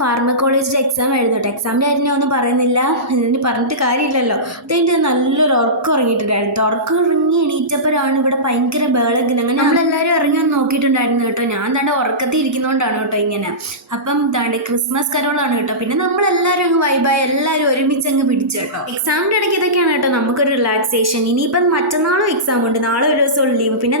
ഫാർമക്കോളജിയുടെ exam എഴുതും കേട്ടോ. എക്സാമിൻ്റെ കാര്യം ഞാൻ ഒന്നും പറയുന്നില്ല, ഇനി പറഞ്ഞിട്ട് കാര്യമില്ലല്ലോ. അതെൻ്റെ നല്ലൊരു ഉറക്കം ഉറങ്ങിയിട്ടുണ്ടായിരുന്നു. ഉറക്കം ഉറങ്ങി എണീറ്റപ്പോഴാണ് ഇവിടെ ഭയങ്കര ബഹളത്തിന്. അങ്ങനെ നമ്മളെല്ലാവരും ഇറങ്ങി വന്ന് നോക്കിയിട്ടുണ്ടായിരുന്നു കേട്ടോ. ഞാൻ താണ്ട് ഉറക്കത്തിൽ ഇരിക്കുന്നതുകൊണ്ടാണ് കേട്ടോ ഇങ്ങനെ. അപ്പം താണ്ട് ക്രിസ്മസ് കരോളാണ് കേട്ടോ. പിന്നെ നമ്മളെല്ലാവരും അങ്ങ് വൈബായി എല്ലാവരും ഒരുമിച്ച് അങ്ങ് പിടിച്ചു കേട്ടോ. എക്സാമിൻ്റെ ഇടയ്ക്ക് ഇതൊക്കെയാണ് കേട്ടോ നമുക്കൊരു റിലാക്സേഷൻ. ഇനിയിപ്പം മറ്റന്നാളും എക്സാം ഉണ്ട്, നാളെ ഒരു ദിവസം ലീവ്. പിന്നെ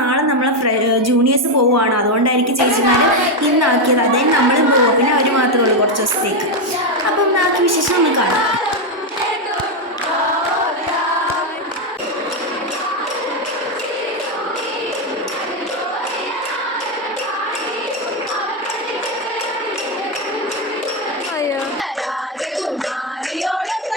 നാളെ നമ്മളെ ജൂനിയേഴ്സ് പോവുകയാണ്, അതുകൊണ്ടായിരിക്കും ചേച്ചിമാർ ഇന്നാക്കിയത്. അതേ നമ്മളും പോവുക, പിന്നെ അവർ മാത്രമേ ഉള്ളൂ കുറച്ച് ദിവസത്തേക്ക്. അപ്പം ബാക്കി വിശേഷം ഒന്ന് കാണാം.